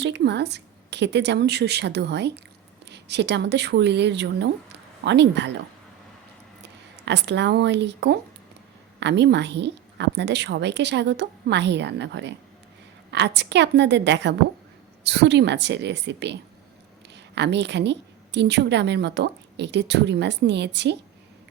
সামুদ্রিক মাছ খেতে যেমন সুস্বাদু হয়, সেটা আমাদের শরীরের জন্যও অনেক ভালো। আসসালামু আলাইকুম, আমি মাহি। আপনাদের সবাইকে স্বাগত মাহি রান্নাঘরে। আজকে আপনাদের দেখাবো ছুরি মাছের রেসিপি। আমি এখানে 300 গ্রামের মতো একটি ছুরি মাছ নিয়েছি,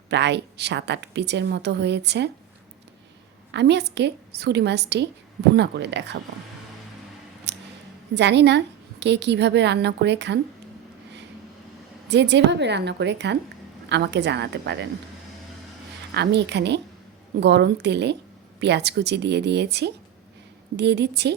প্রায় 7-8 পিসের মতো হয়েছে। আমি আজকে ছুরি মাছটি ভুনা করে দেখাবো। জানি না কে কীভাবে রান্না করে খান, যে যেভাবে রান্না করে খান আমাকে জানাতে পারেন। আমি এখানে গরম তেলে পেঁয়াজ কুচি দিয়ে দিচ্ছি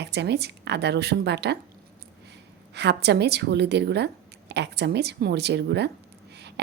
1 চামচ আদা রসুন বাটা, হাফ চামচ হলুদের গুঁড়া, 1 চামচ মরিচের গুঁড়া,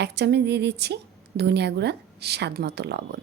1 চামচ দিয়ে দিচ্ছি ধনিয়া গুঁড়া, স্বাদ মতো লবণ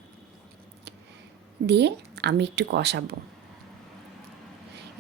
দিয়ে আমি একটু কষাবো।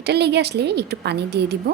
এটা লেগে আসলে একটু পানি দিয়ে দিব।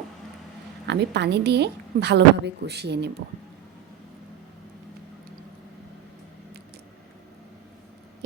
আমি পানি দিয়ে ভালোভাবে কষিয়ে নেব।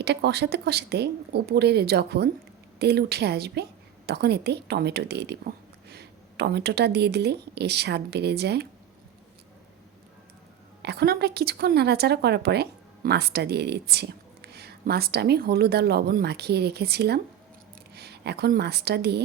এটা কষাতে কষাতে উপরের যখন তেল উঠে আসবে তখন এতে টমেটো দিয়ে দিব। টমেটোটা দিয়ে দিলে এর স্বাদ বেড়ে যায়। এখন আমরা কিছুক্ষণ নাড়াচাড়া করার পরে মাছটা দিয়ে দিচ্ছি। মাছটা আমি হলুদ আর লবণ মাখিয়ে রেখেছিলাম। এখন মাছটা দিয়ে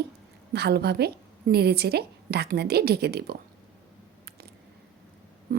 ভালোভাবে নেড়েচেড়ে ঢাকনা দিয়ে ঢেকে দেব।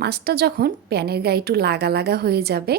মাছটা যখন প্যানের গায়ে একটু লাগা লাগা হয়ে যাবে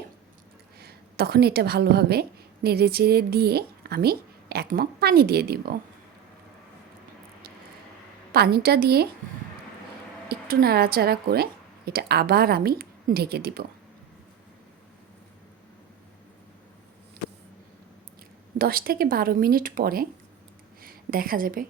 তখন এটা ভালোভাবে নেড়েচেড়ে দিয়ে আমি 1 মগ পানি দিয়ে দিব। পানিটা দিয়ে একটু নাড়াচাড়া করে এটা আবার আমি ঢেকে দিব। 10 থেকে 12 মিনিট পরে দেখা যাবে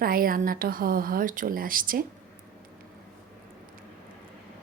প্রায় রান্নাটা হওয়া চলে আসছে।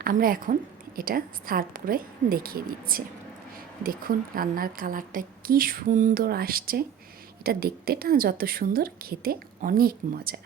আমরা এখন এটা সার্ভ করে দেখিয়ে দিচ্ছি। দেখুন রান্নার কালারটা কি সুন্দর আসছে। এটা দেখতে যত সুন্দর, খেতে অনেক মজা।